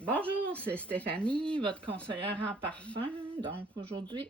Bonjour, c'est Stéphanie, votre conseillère en parfum. Donc aujourd'hui,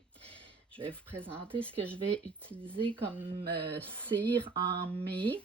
je vais vous présenter ce que je vais utiliser comme cire en mai.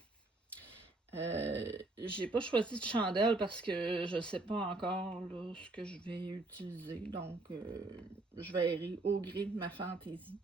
J'ai pas choisi de chandelle parce que je sais pas encore là, ce que je vais utiliser. Donc je verrai au gré de ma fantaisie.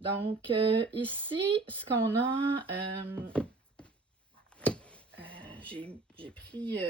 Donc ici, ce qu'on a, j'ai pris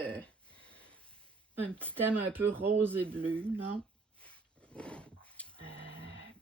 un petit thème un peu rose et bleu, non?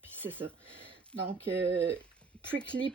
Puis c'est ça. Donc, prickly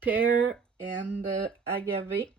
pear and agave.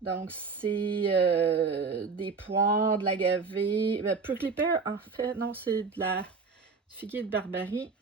Donc, c'est des poires, de l'agave. Prickly pear, en fait, non, c'est de la figuier de Barbarie.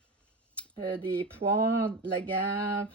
Des poires, de l'agave,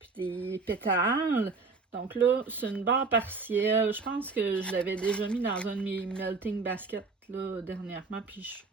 puis des pétales. Donc là, c'est une barre partielle. Je pense que je l'avais déjà mis dans un de mes melting baskets là, dernièrement, puis je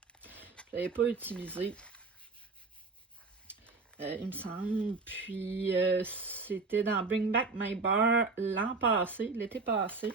ne l'avais pas utilisé. Il me semble. Puis c'était dans Bring Back My Bar l'an passé, l'été passé.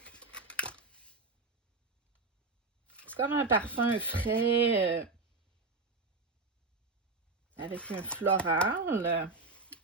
C'est comme un parfum frais avec un floral.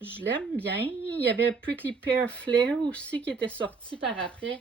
Je l'aime bien. Il y avait Prickly Pear Flair aussi qui était sorti par après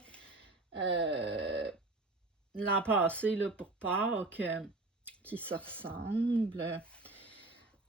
l'an passé là, pour Pâques qui se ressemble.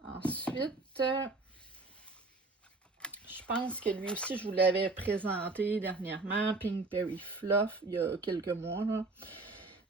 Ensuite, je pense que lui aussi, je vous l'avais présenté dernièrement, Pink Berry Fluff, il y a quelques mois. Là.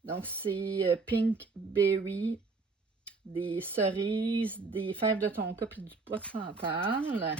Donc, c'est Pink Berry, des cerises, des fèves de tonka puis du pois de santal.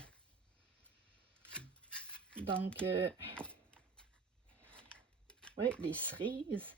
Donc, oui, les cerises.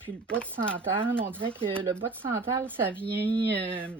Puis le bois de santal, on dirait que le bois de santal, ça vient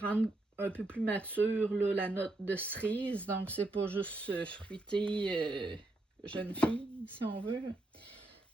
rendre un peu plus mature là, la note de cerise. Donc, c'est pas juste fruité jeune fille, si on veut.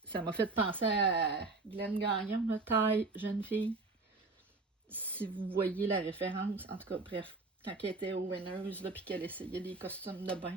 Ça m'a fait penser à Glenn Gagnon, la taille jeune fille. Si vous voyez la référence, en tout cas, bref, quand elle était au Winners, puis qu'elle essayait des costumes de bain.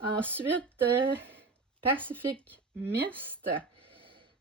Ensuite, Pacific Mist.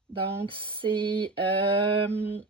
Donc, c'est de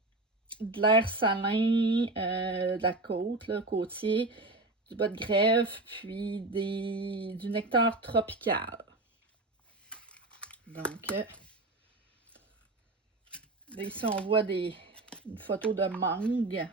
l'air salin, de la côte, là, côtier, du bas de grève, puis du nectar tropical. Donc, là, ici, on voit une photo de mangue.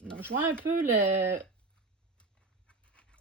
Donc, je vois un peu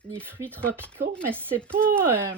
les fruits tropicaux, mais c'est pas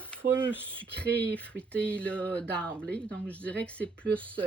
full sucré, fruité là, d'emblée. Donc, je dirais que c'est plus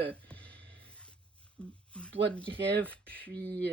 bois de grève, puis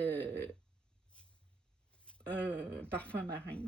un parfum marin.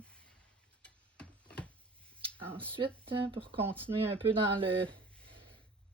Ensuite, pour continuer un peu dans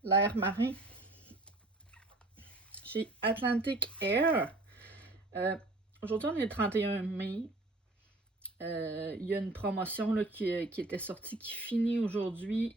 l'air marin, j'ai Atlantic Air. Aujourd'hui, on est le 31 mai. Il y a une promotion là, qui était sortie, qui finit aujourd'hui.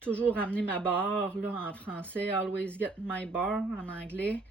Toujours ramener ma barre là, en français, Always Get My Bar en anglais.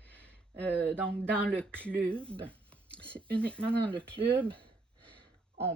Donc, dans le club. C'est uniquement dans le club. On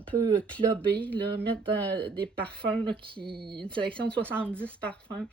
peut clubber, là, mettre des parfums, là, une sélection de 70 parfums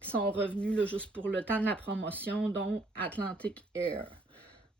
qui sont revenus là, juste pour le temps de la promotion, dont Atlantic Air.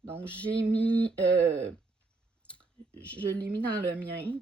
Donc, je l'ai mis dans le mien.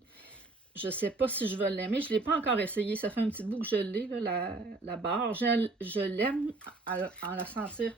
Je sais pas si je vais l'aimer. Je l'ai pas encore essayé. Ça fait un petit bout que je l'ai, là, la barre. Je l'aime en la sentir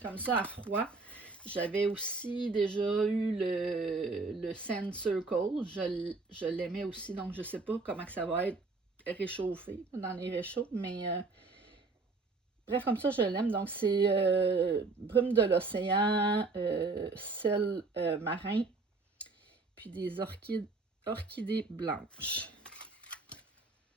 comme ça à froid. J'avais aussi déjà eu le Sand Circle. Je l'aimais aussi, donc je sais pas comment que ça va être réchauffé dans les réchauds, mais bref, comme ça, je l'aime. Donc, c'est brume de l'océan, sel marin, puis des orchidées blanches.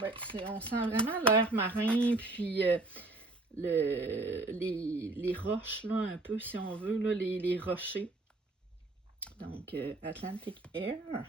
Ouais, on sent vraiment l'air marin, puis les roches, là, un peu, si on veut, là, les rochers. Donc, Atlantic Air.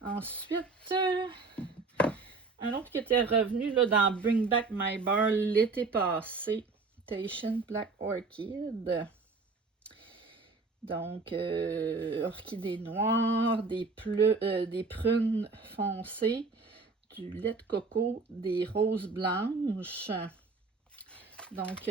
Ensuite, un autre qui était revenu là, dans Bring Back My Bar l'été passé. Tahitian Black Orchid. Donc, orchidées noires, des prunes foncées, du lait de coco, des roses blanches. Donc,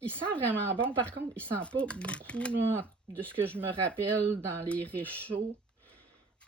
il sent vraiment bon. Par contre, il sent pas beaucoup là, de ce que je me rappelle dans les réchauds.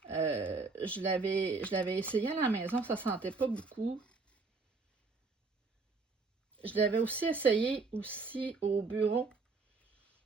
Je l'avais essayé à la maison, ça sentait pas beaucoup. Je l'avais aussi essayé aussi au bureau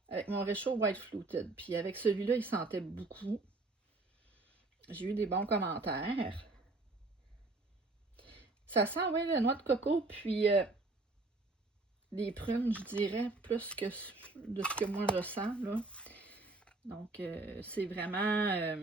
avec mon réchaud White Fluted. Puis avec celui-là, il sentait beaucoup. J'ai eu des bons commentaires. Ça sent, oui, la noix de coco, puis les prunes, je dirais, plus que de ce que moi je sens, là. Donc, c'est vraiment,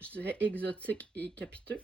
je dirais, exotique et capiteux.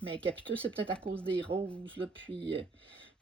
Mais capiteux, c'est peut-être à cause des roses, là, puis,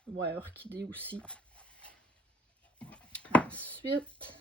ouais, orchidée aussi. Ensuite,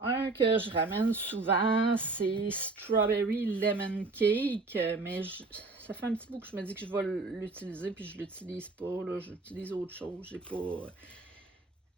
un que je ramène souvent, c'est Strawberry Lemon Cake, mais ça fait un petit bout que je me dis que je vais l'utiliser, puis je l'utilise pas, là, j'utilise autre chose, j'ai pas...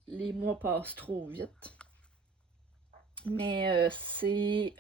Les mois passent trop vite. Mais c'est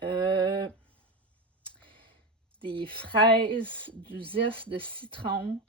des fraises, du zeste de citron,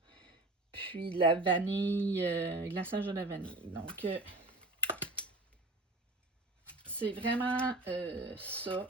puis de la vanille, glaçage de la vanille. Donc, c'est vraiment ça.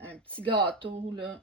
Un petit gâteau, là,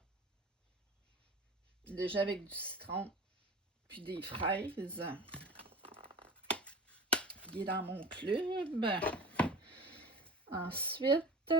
déjà avec du citron, puis des fraises. Il est dans mon club. Ensuite,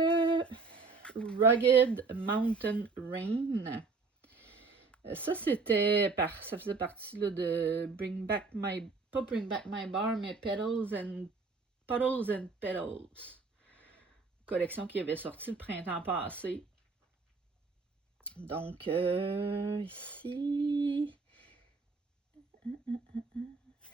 Rugged Mountain Rain. Ça, ça faisait partie là, de pas Bring Back My Bar, mais Puddles and Petals. Collection qui avait sorti le printemps passé. Donc, ici...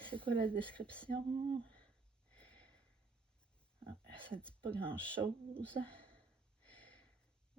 C'est quoi la description? Ça dit pas grand-chose.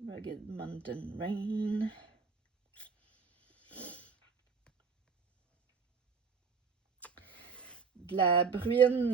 Rugged Mountain Rain. De la bruine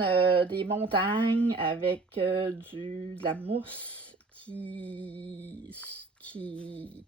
des montagnes avec de la mousse qui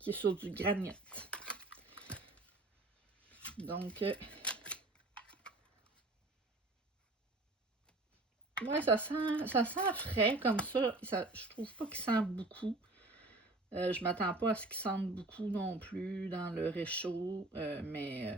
est sur du granit. Donc, ouais, ça sent frais comme ça. Je trouve pas qu'il sent beaucoup. Je m'attends pas à ce qu'il sente beaucoup non plus dans le réchaud, mais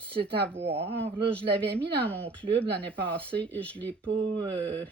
c'est à voir. Là, je l'avais mis dans mon club l'année passée et je l'ai pas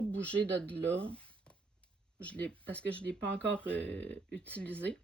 bougé de là. Parce que je l'ai pas encore utilisé.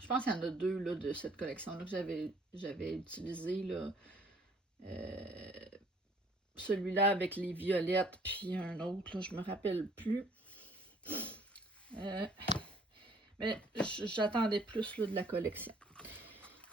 Je pense qu'il y en a deux là, de cette collection-là que j'avais utilisé. Là. Celui-là avec les violettes, puis un autre, là, je me rappelle plus. Mais j'attendais plus là, de la collection.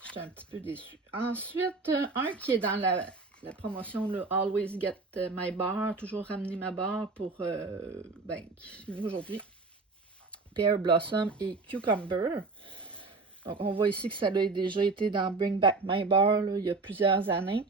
J'étais un petit peu déçue. Ensuite, un qui est dans la promotion, là, Always Get My Bar, toujours ramener ma barre pour, aujourd'hui. Pear Blossom et Cucumber. Donc, on voit ici que ça a déjà été dans Bring Back My Bar, là, il y a plusieurs années.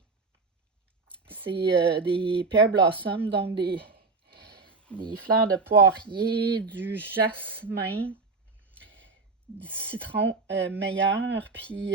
C'est des Pear Blossom, donc des fleurs de poirier, du jasmin, du citron meilleur, puis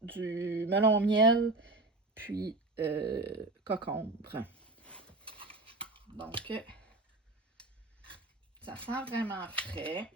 du melon miel, puis cocombre. Donc, ça sent vraiment frais.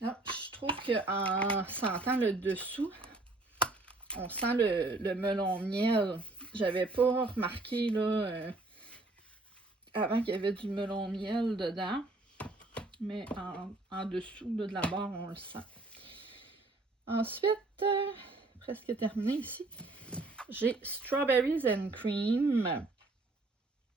Là, je trouve qu'en sentant le dessous, on sent le melon miel. J'avais pas remarqué là avant qu'il y avait du melon miel dedans. Mais en dessous là, de la barre, on le sent. Ensuite, presque terminé ici, j'ai Strawberries and Cream.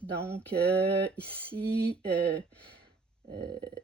Donc, ici,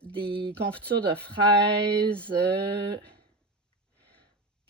des confitures de fraises,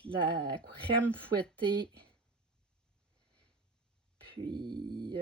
la crème fouettée puis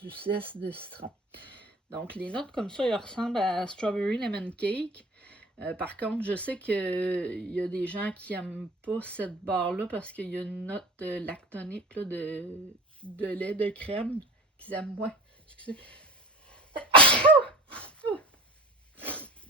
du zeste de citron. Donc, les notes comme ça, elles ressemblent à Strawberry Lemon Cake. Par contre, je sais qu'il y a des gens qui n'aiment pas cette barre-là parce qu'il y a une note lactonique là, de lait de crème qu'ils aiment moins. Excusez.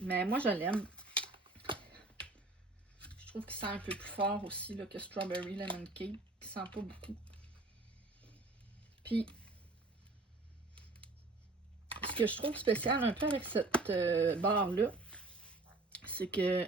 Mais moi, je l'aime. Je trouve qu'il sent un peu plus fort aussi là, que Strawberry Lemon Cake. Il sent pas beaucoup. Puis, ce que je trouve spécial un peu avec cette barre-là, c'est que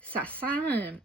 ça sent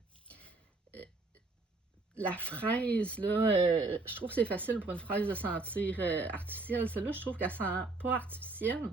la fraise, là, je trouve que c'est facile pour une fraise de sentir artificielle. Celle-là, je trouve qu'elle sent pas artificielle.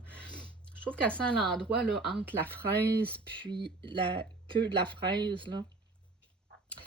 Je trouve qu'elle sent l'endroit là, entre la fraise puis la queue de la fraise. Là.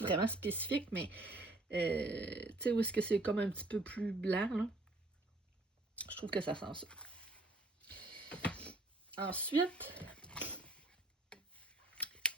Vraiment spécifique, mais tu sais où est-ce que c'est comme un petit peu plus blanc. Là. Je trouve que ça sent ça. Ensuite,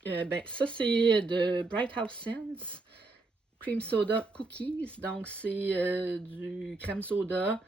ben ça c'est de Bright House Sense. Cream Soda Cookies. Donc, c'est du crème soda,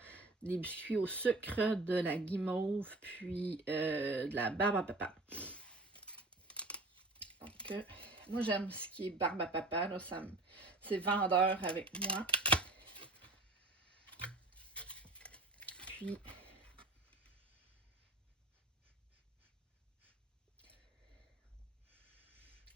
des biscuits au sucre, de la guimauve, puis de la barbe à papa. Donc, moi, j'aime ce qui est barbe à papa. Là, c'est vendeur avec moi. Puis,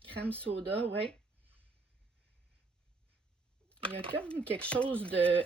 crème soda, ouais. Il y a comme quelque chose de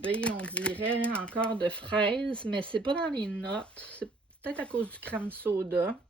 baie, on dirait, encore de fraise, mais c'est pas dans les notes. C'est peut-être à cause du crème soda.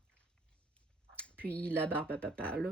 Puis la barbe à papa, là.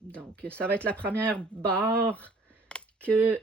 Donc, ça va être la première barre que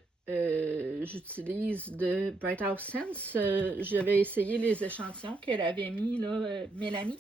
j'utilise de Bright House Sense. J'avais essayé les échantillons qu'elle avait mis, là, Mélanie,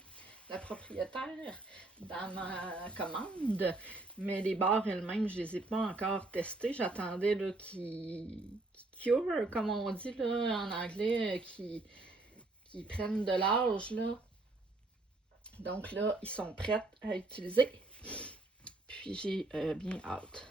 la propriétaire, dans ma commande. Mais les barres elles-mêmes, je les ai pas encore testées. J'attendais qu'ils cure, comme on dit là, en anglais, qui prennent de l'âge. Là. Donc là, ils sont prêts à utiliser. Puis j'ai bien hâte.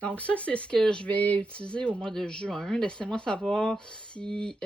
Donc ça, c'est ce que je vais utiliser au mois de juin. Laissez-moi savoir si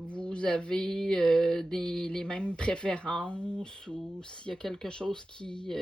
vous avez les mêmes préférences ou s'il y a quelque chose qui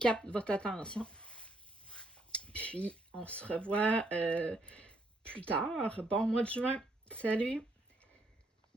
capte votre attention. Puis on se revoit plus tard. Bon mois de juin. Salut!